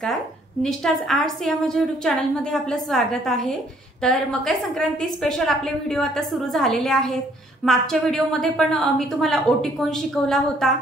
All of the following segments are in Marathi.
नमस्कार, निष्ठाज आर्ट्स या माझ्या युट्यूब चॅनलमध्ये आपलं स्वागत आहे। तर मकर संक्रांती स्पेशल आपले व्हिडिओ आता सुरू झालेले आहेत। मागच्या व्हिडिओमध्ये पण मी तुम्हाला ओटीकोन शिकवला होता।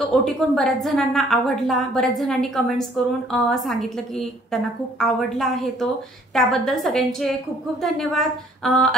तो ओटीकोन बऱ्याच जणांना आवडला, बऱ्याच जणांनी कमेंट्स करून सांगितलं की त्यांना खूप आवडला आहे तो। त्याबद्दल सगळ्यांचे खूप खूप धन्यवाद।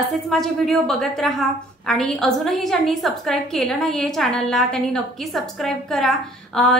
असेच माझे व्हिडिओ बघत राहा आणि अजूनही ज्यांनी सबस्क्राइब केलं नाहीये चॅनलला त्यांनी नक्की सबस्क्राइब करा,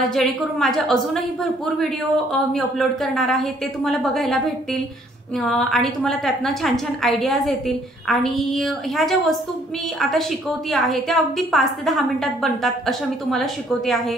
जेणेकरून माझे अजूनही भरपूर व्हिडिओ मी अपलोड करणार आहे ते तुम्हाला बघायला भेटतील आणि तुम्हाला त्यातनं छान छान आयडियाज येतील। आणि ह्या ज्या वस्तू मी आता शिकवते आहे त्या अगदी 5 ते 10 मिनिटात बनतात अशा मी तुम्हाला शिकवते आहे,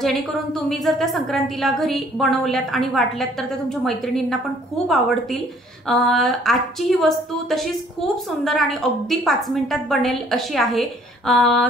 जेणेकरून तुम्ही जर त्या संक्रांतीला घरी बनवल्यात आणि वाटल्यात तर त्या तुमच्या मैत्रिणींना पण खूप आवडतील। आजची ही वस्तू तशीच खूप सुंदर आणि अगदी 5 मिनिटात बनेल अशी आहे।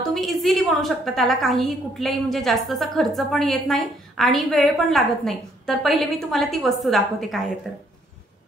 तुम्ही इझिली बनवू शकता, त्याला काहीही कुठलाही म्हणजे जास्तचा खर्च पण येत नाही आणि वेळ पण लागत नाही। तर पहिले मी तुम्हाला ती वस्तू दाखवते काय आहे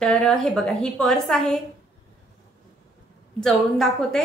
तर हे बघा, ही पर्स आहे, जवळून दाखवते।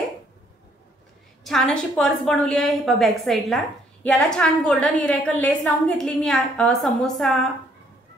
छान अशी पर्स बनवली आहे हे बॅक साइडला। याला छान गोल्डन इरेकल लेस लावून घेतली मी, समोसा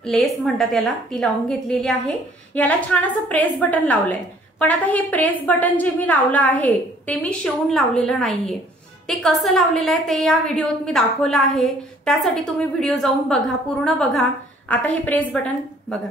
लेस म्हणतात याला, ती लावून घेतलेली आहे। याला छान असं प्रेस बटन लावलंय, पण आता हे प्रेस बटन जे मी लावलं आहे ते मी शिवून लावलेलं नाहीये। ते कसं लावलेलं आहे ते या व्हिडिओत मी दाखवलं आहे, त्यासाठी तुम्ही व्हिडिओ जाऊन बघा, पूर्ण बघा। आता हे प्रेस बटन बघा,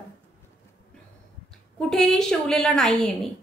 कुठेही शिवलेलं नाहीये मी।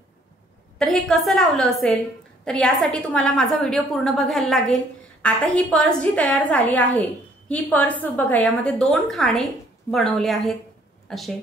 तर हे कसं लावलं असेल तर यासाठी तुम्हाला माझा व्हिडिओ पूर्ण बघायला लागेल। आता ही पर्स जी तयार झाली आहे, ही पर्स बघा, यामध्ये 2 खाणे बनवले आहेत असे।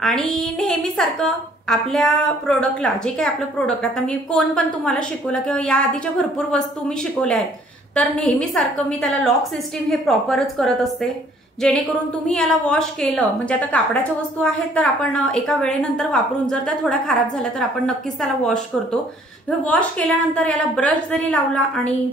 आणि नेहमीसारखं आपल्या प्रोडक्टला, जे काही आपलं प्रोडक्ट, आता मी कोण पण तुम्हाला शिकवलं किंवा या आधीच्या भरपूर वस्तू मी शिकवल्या आहेत, तर नेहमीसारखं मी त्याला लॉक सिस्टीम हे प्रॉपरच करत असते, जेणेकरून तुम्ही याला वॉश केलं म्हणजे आता कापडाच्या वस्तू आहेत तर आपण एका वेळेनंतर वापरून जर त्या थोड्या खराब झाल्या तर आपण नक्कीच त्याला वॉश करतो। वॉश केल्यानंतर याला ब्रश जरी लावला आणि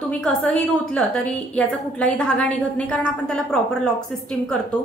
तुम्ही कसंही धुतलं तरी याचा कुठलाही धागा निघत नाही, कारण आपण त्याला प्रॉपर लॉक सिस्टीम करतो।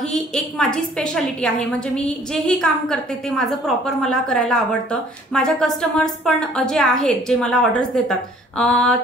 ही एक माझी स्पेशालिटी आहे, म्हणजे मी जेही काम करते ते माझं प्रॉपर मला करायला आवडतं। माझ्या कस्टमर्स पण जे आहेत, जे मला ऑर्डर्स देतात,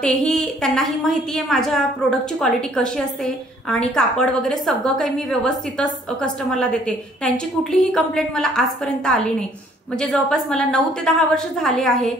तेही त्यांनाही माहिती आहे माझ्या प्रोडक्टची क्वालिटी कशी असते आणि कापड वगैरे सगळं काही मी व्यवस्थितच कस्टमरला देते। त्यांची कुठलीही कंप्लेंट मला आजपर्यंत आली नाही, म्हणजे जवळपास मला 9 ते 10 वर्ष झाले आहे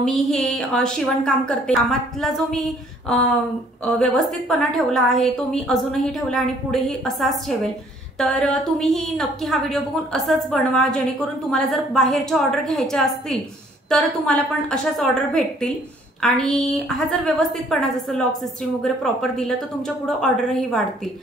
मी हे शिवणकाम करते। कामातला जो मी व्यवस्थितपणा ठेवला आहे तो मी अजूनही ठेवला आणि पुढेही असाच ठेवेल। तर तुम्हीही नक्की हा व्हिडिओ बघून असंच बनवा, जेणेकरून तुम्हाला जर बाहेरच्या ऑर्डर घ्यायच्या असतील तर तुम्हाला पण अशाच ऑर्डर भेटतील। आणि हा जर व्यवस्थितपणा, जसं लॉक सिस्टीम वगैरे प्रॉपर दिलं तर तुमच्या पुढे ऑर्डरही वाढतील,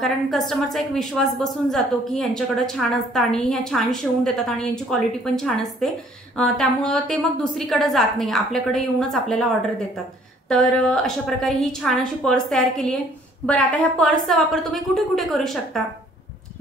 कारण कस्टमरचा एक विश्वास बसून जातो की यांच्याकडे छान असतं आणि ह्या छान शिवून देतात आणि यांची क्वालिटी पण छान असते, त्यामुळे ते मग दुसरीकडे जात नाही, आपल्याकडे येऊनच आपल्याला ऑर्डर देतात। तर अशा प्रकारे ही छान अशी पर्स तयार केली आहे। बरं, आता ह्या पर्सचा वापर तुम्ही कुठे कुठे करू शकता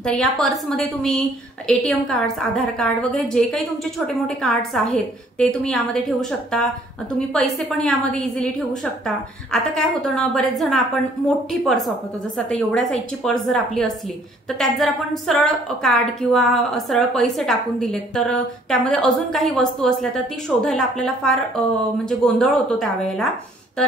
तर या पर्समध्ये तुम्ही एटीएम कार्ड्स, आधार कार्ड वगैरे जे काही तुमचे छोटे मोठे कार्ड्स आहेत ते तुम्ही यामध्ये ठेवू शकता। तुम्ही पैसे पण यामध्ये इझिली ठेवू शकता। आता काय होतं ना, बरेच जण आपण मोठी पर्स वापरतो, जसं आता एवढ्या साईजची पर्स जर आपली असली तर त्यात जर आपण सरळ कार्ड किंवा सरळ पैसे टाकून दिलेत तर त्यामध्ये अजून काही वस्तू असल्या तर ती शोधायला आपल्याला फार म्हणजे गोंधळ होतो त्यावेळेला। तर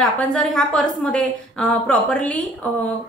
आपण जर ह्या पर्समध्ये प्रॉपरली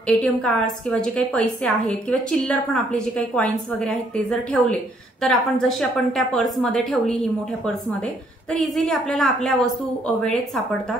एटीएम कार्ड्स किंवा जे काही पैसे आहेत किंवा चिल्लर पण आपले जे काही कॉइन्स वगैरे आहेत ते जर ठेवले तर आपण जशी आपण त्या पर्समध्ये ठेवली, ही मोठ्या पर्समध्ये, तर इझिली आपल्याला आपल्या वस्तू वेळेत सापडतात,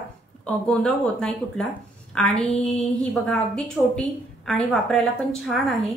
गोंधळ होत नाही कुठला। आणि ही बघा अगदी छोटी आणि वापरायला पण छान आहे,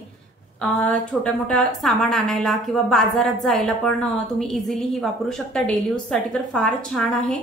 छोट्या मोठ्या सामान आणायला किंवा बाजारात जायला पण तुम्ही इझिली ही वापरू शकता, डेली यूजसाठी तर फार छान आहे।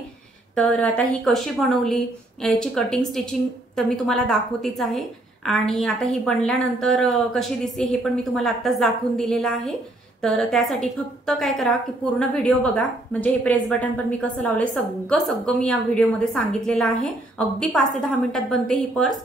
तर आता ही कशी बनवली, याची कटिंग स्टिचिंग तर मी तुम्हाला दाखवतेच आहे, आणि आता ही बनल्यानंतर कशी दिसते हे पण मी तुम्हाला आत्ताच दाखवून दिलेलं आहे। तर त्यासाठी फक्त काय करा की पूर्ण व्हिडिओ बघा, म्हणजे हे प्रेस बटन पण मी कसं लावलंय सगळं मी या व्हिडिओमध्ये सांगितलेलं आहे। अगदी 5 ते 10 मिनिटात बनते ही पर्स।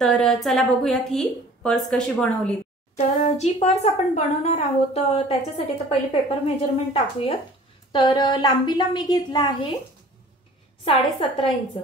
तर चला बघूयात ही पर्स कशी बनवली। तर जी पर्स आपण बनवणार आहोत त्याच्यासाठी तर पहिले पेपर मेजरमेंट टाकूयात। तर लांबीला मी घेतला आहे 17.5 इंच।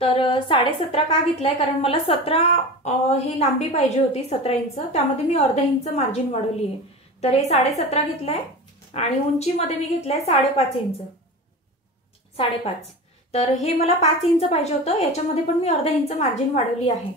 तर 17.5 का घेतलाय, कारण मला 17 ही लांबी पाहिजे होती, 17 इंच, त्यामध्ये मी अर्धा इंच मार्जिन वाढवली आहे। तर हे 17.5 घेतलाय आणि उंचीमध्ये मी घेतलाय 5.5 इंच, 5.5। तर हे मला 5 इंच पाहिजे होतं, याच्यामध्ये पण मी अर्धा इंच मार्जिन वाढवली आहे।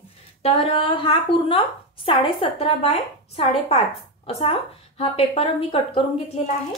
तर हा पूर्ण 17.5 बाय 5.5 असा हा पेपर मी कट करून घेतलेला आहे।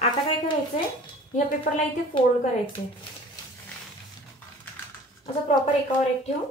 आता काय करायचंय, या पेपरला इथे फोल्ड करायचंय असं प्रॉपर एकावर एक ठेवून।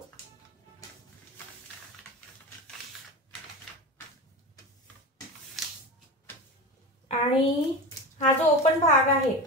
आणि हा जो ओपन भाग आहे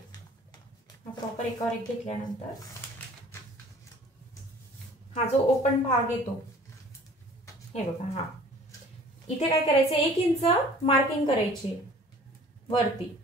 हा प्रॉपर एकावर एक घेतल्यानंतर हा जो ओपन भाग येतो हे बघा, हा इथे काय करायचं 1 इंच मार्किंग करायची वरती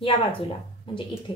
या बाजूला, म्हणजे इथे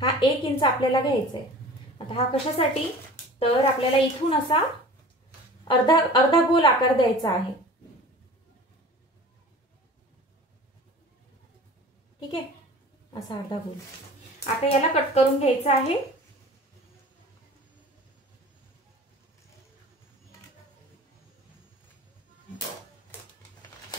हा 1 इंच आपल्याला घ्यायचा आहे। आता हा कशासाठी, तर आपल्याला इथून असा अर्धा गोल आकार द्यायचा आहे। ठीक आहे, असा अर्धा गोल। आता याला कट करून घ्यायचा आहे।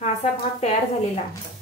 हा असा भाग तयार झालेला आहे।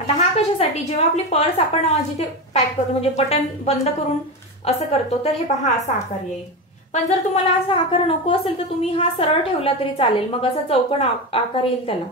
आता हा कशासाठी, जेव्हा आपली पर्स आपण जिथे पॅक करतो म्हणजे बटन बंद करून असं करतो तर हे पहा असा आकार येईल। पण जर तुम्हाला असा आकार नको असेल तर तुम्ही हा सरळ ठेवला तरी चालेल, मग असा चौकोन आकार येईल त्याला।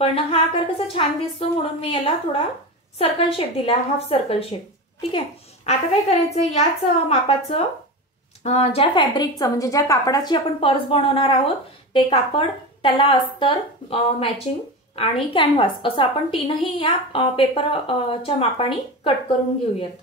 पण हा आकार कसा छान दिसतो म्हणून मी याला थोडा सर्कल शेप दिला, हाफ सर्कल शेप। ठीक आहे, आता काय करायचं, याच मापाचं ज्या फॅब्रिकचं म्हणजे ज्या कापडाची आपण पर्स बनवणार आहोत ते कापड, त्याला अस्तर मॅचिंग आणि कॅनव्हास असं आपण तीनही या पेपरच्या मापाने कट करून घेऊयात।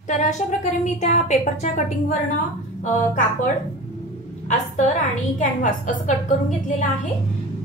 तर अशा प्रकारे मी त्या पेपरच्या कटिंगवरनं कापड, अस्तर आणि कॅनव्हास असं कट करून घेतलेलं आहे,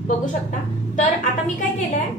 बघू शकता। तर आता मी काय केलंय,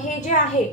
हे जे आहे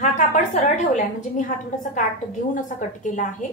हा कापड सरळ ठेवलाय, म्हणजे मी हा थोडासा काठ घेऊन असा कट केला आहे।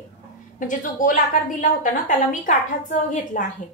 म्हणजे जो गोल आकार दिला होता ना त्याला मी काठाचं घेतला आहे,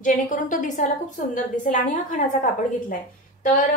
जेणेकरून तो दिसायला खूप सुंदर दिसेल। आणि हा खणाचा कापड घेतलाय। तर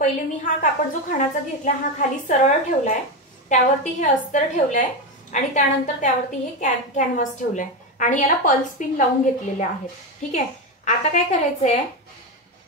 पहिले मी हा कापड जो खणाचा घेतला हा खाली सरळ ठेवलाय, त्यावरती हे अस्तर ठेवलंय आणि त्यानंतर त्यावरती हे कॅनव्हास ठेवलंय आणि याला पल्स पिन लावून घेतलेले आहेत। ठीक आहे, आता काय करायचंय,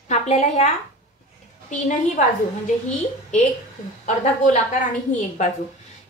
आपल्याला ह्या तीनही बाजू म्हणजे ही एक अर्धा गोल आकार आणि ही एक बाजू,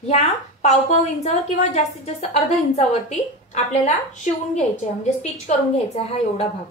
ह्या पाव इंचावर किंवा जास्तीत जास्त अर्धा इंचावरती आपल्याला शिवून घ्यायचे, म्हणजे स्टिच करून घ्यायचा हा एवढा भाग।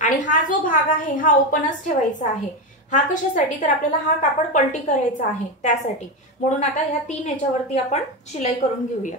आणि हा जो भाग आहे हा ओपनच ठेवायचा आहे। हा कशासाठी, तर आपल्याला हा कापड पलटी करायचा आहे त्यासाठी, म्हणून आता ह्या 3 याच्यावरती आपण शिलाई करून घेऊया।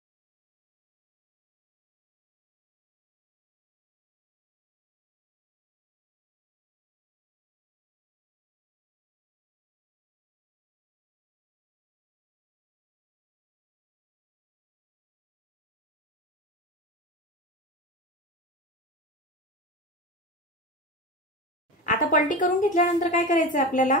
आता पलटी करून घेतल्यानंतर काय करायचंय, आपल्याला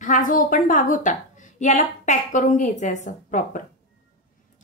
हा जो ओपन भाग होता याला पॅक करून घ्यायचंय, असं प्रॉपर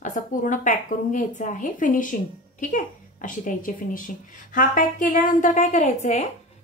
असं पूर्ण पॅक करून घ्यायचं आहे, फिनिशिंग। ठीक आहे, अशी द्यायची फिनिशिंग। हा पॅक केल्यानंतर काय करायचंय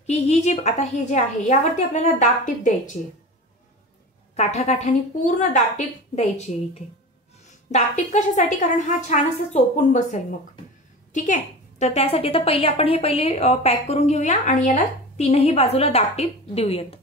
की ही जी आता हे जे आहे यावरती आपल्याला दाब टीप द्यायची, काठाकाठाने पूर्ण दाब टीप द्यायची। इथे दाब टीप कशासाठी, कारण हा छान असं चोपून बसेल मग। ठीक आहे, तर त्यासाठी आता पहिले आपण हे पॅक करून घेऊया आणि याला तीनही बाजूला दाब टीप देऊयात।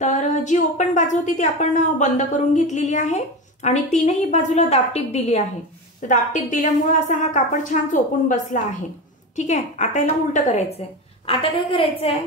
तर जी ओपन बाजू होती ती आपण बंद करून घेतलेली आहे आणि तीनही बाजूला दाबटीप दिली आहे। तर दाबटीप दिल्यामुळे असा हा कापड छान चोपून बसला आहे। ठीक आहे, आता याला उलट करायचंय। आता काय करायचंय,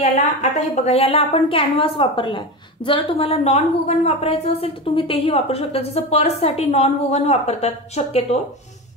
याला आता हे बघा, याला आपण कॅनव्हास वापरलाय। जर तुम्हाला नॉन वुवन वापरायचं असेल तर तुम्ही तेही वापरू शकता, जसं पर्ससाठी नॉन वुवन वापरतात शक्यतो,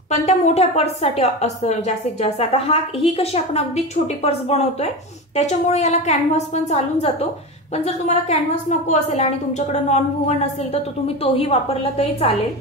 पण त्या मोठ्या पर्ससाठी असतं जास्तीत जास्त। आता ही कशी आपण अगदी छोटी पर्स बनवतोय त्याच्यामुळे याला कॅनव्हास पण चालून जातो। पण जर तुम्हाला कॅनव्हास नको असेल आणि तुमच्याकडे नॉन वुवन असेल तर तुम्ही तोही वापरला तरी चालेल।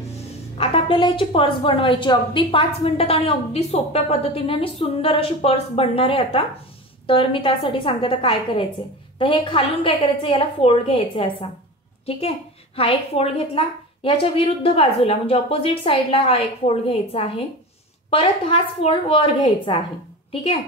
आता आपल्याला याची पर्स बनवायची अगदी 5 मिनिटात आणि अगदी सोप्या पद्धतीने आणि सुंदर अशी पर्स बनणार आहे आता। तर मी त्यासाठी सांगते तर काय करायचंय, तर हे खालून काय करायचं, याला फोल्ड घ्यायचंय असा. ठीक आहे, हा एक फोल्ड घेतला. याच्या विरुद्ध बाजूला म्हणजे ऑपोजिट साइडला हा एक फोल्ड घ्यायचा आहे. परत हाच फोल्ड वर घ्यायचा आहे. ठीक आहे,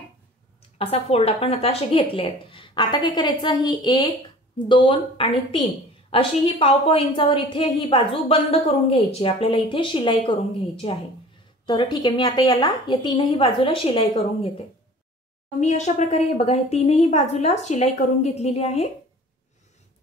असा फोल्ड आपण आता असे घेतले आहेत. आता काय करायचं, ही 1, 2 आणि 3 अशी ही पाव इंचावर इथे ही बाजू बंद करून घ्यायची. आपल्याला इथे शिलाई करून घ्यायची आहे. तर ठीक आहे, मी आता याला या तीनही बाजूला शिलाई करून घेते. मी अशा प्रकारे हे बघा, हे तीनही बाजूला शिलाई करून घेतलेली आहे.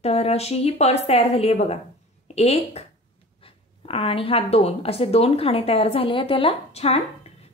तर अशी ही पर्स तयार झाली आहे बघा. 1 आणि हा 2 असे 2 खाणे तयार झाले आहेत. त्याला छान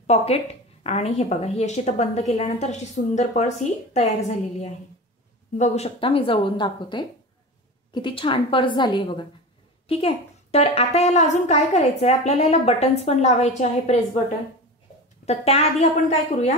पॉकेट आणि हे बघा, ही अशी तर बंद केल्यानंतर अशी सुंदर पर्स ही तयार झालेली आहे. बघू शकता, मी जवळून दाखवते. किती छान पर्स झाली आहे बघा. ठीक आहे, तर आता याला अजून काय करायचं आहे, आपल्याला याला बटन्स पण लावायचे आहे, प्रेस बटन. तर त्याआधी आपण काय करूया,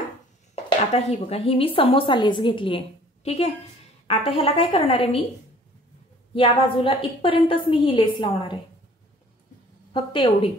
आता ही बघा, ही मी समोसा लेस घेतली आहे. ठीक आहे, आता ह्याला काय करणार आहे, मी या बाजूला इथपर्यंतच मी ही लेस लावणार आहे, फक्त एवढी.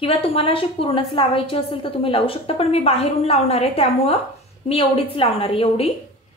किंवा तुम्हाला अशी पूर्णच लावायची असेल तर तुम्ही लावू शकता, पण मी बाहेरून लावणार आहे त्यामुळं मी एवढीच लावणार आहे, एवढी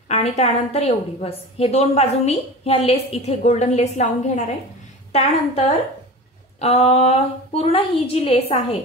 आणि त्यानंतर एवढी. बस हे 2 बाजू मी ह्या लेस इथे गोल्डन लेस लावून घेणार आहे. त्यानंतर पूर्ण ही जी लेस आहे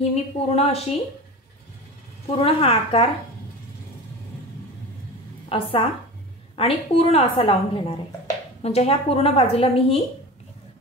ही मी पूर्ण अशी, पूर्ण हा आकार असा आणि पूर्ण असा लावून घेणार आहे. म्हणजे ह्या पूर्ण बाजूला मी ही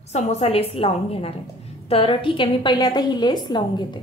समोसा लेस लावून घेणार आहे. तर ठीक आहे, मी पहिले आता ही लेस लावून घेते.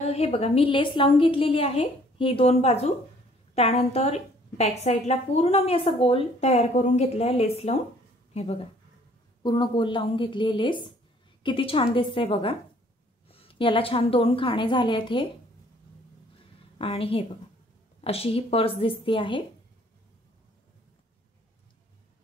हे बघा, मी लेस लावून घेतलेली आहे ही 2 बाजू. त्यानंतर बॅक साईडला पूर्ण मी असं गोल तयार करून घेतलाय लेस लावून. हे बघा, पूर्ण गोल लावून घेतली आहे लेस. किती छान दिसतंय बघा. याला छान 2 खाणे झाले आहेत हे. आणि हे बघा, अशी ही पर्स दिसते आहे.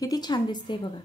किती छान दिसते बघा.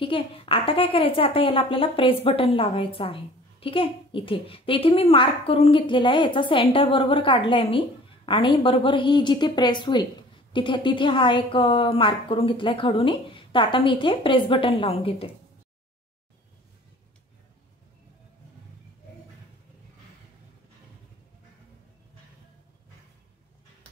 ठीक आहे, आता काय करायचं, आता याला आपल्याला प्रेस बटन लावायचं आहे. ठीक आहे, इथे तर इथे मी मार्क करून घेतलेला आहे. याचा सेंटर बरोबर काढलाय मी आणि बरोबर ही जिथे प्रेस होईल तिथे हा एक मार्क करून घेतलाय खडूने. तर आता मी इथे प्रेस बटन लावून घेते.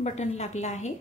बटन लागला आहे.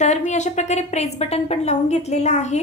तर मी अशा प्रकारे प्रेस बटन पण लावून घेतलेला आहे.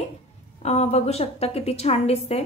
बघू शकता किती छान दिसते.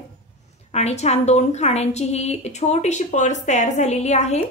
आणि छान 2 खाण्यांची ही छोटीशी पर्स तयार झालेली आहे.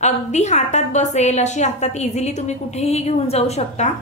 अगदी हातात बसेल अशी, हातात इझिली तुम्ही कुठेही घेऊन जाऊ शकता,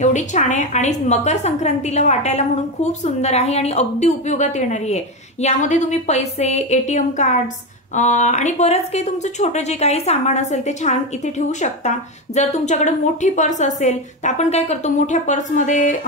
एवढी छान आहे. आणि मकर संक्रांतीला वाटायला म्हणून खूप सुंदर आहे आणि अगदी उपयोगात येणारी आहे. यामध्ये तुम्ही पैसे, एटीएम कार्ड्स आणि बरंच काही तुमचं छोटं जे काही सामान असेल ते छान इथे ठेवू शकता. जर तुमच्याकडे मोठी पर्स असेल तर आपण काय करतो, मोठ्या पर्समध्ये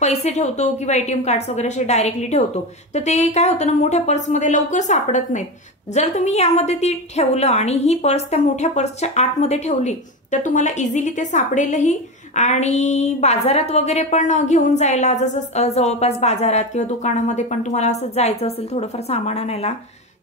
पैसे ठेवतो किंवा एटीएम कार्ड्स वगैरे असे डायरेक्टली ठेवतो. तर ते काय होतं ना, मोठ्या पर्समध्ये लवकर सापडत नाहीत. जर तुम्ही यामध्ये ती ठेवलं आणि ही पर्स त्या मोठ्या पर्सच्या आतमध्ये ठेवली तर तुम्हाला इझिली ते सापडेलही. आणि बाजारात वगैरे पण घेऊन जायला, जसं जवळपास बाजारात किंवा दुकानामध्ये पण तुम्हाला असं जायचं असेल थोडंफार सामान आणायला,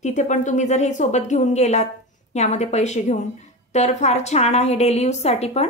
तिथे पण तुम्ही जर हे सोबत घेऊन गेलात यामध्ये पैसे घेऊन तर फार छान आहे डेली यूज साठी पण.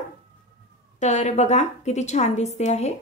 तर बघा किती छान दिसते आहे.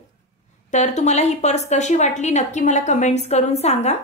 तर तुम्हाला ही पर्स कशी वाटली नक्की मला कमेंट्स करून सांगा.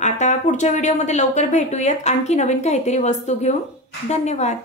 आता पुढच्या व्हिडिओमध्ये लवकर भेटूयात आणखी नवीन काहीतरी वस्तू घेऊन. धन्यवाद.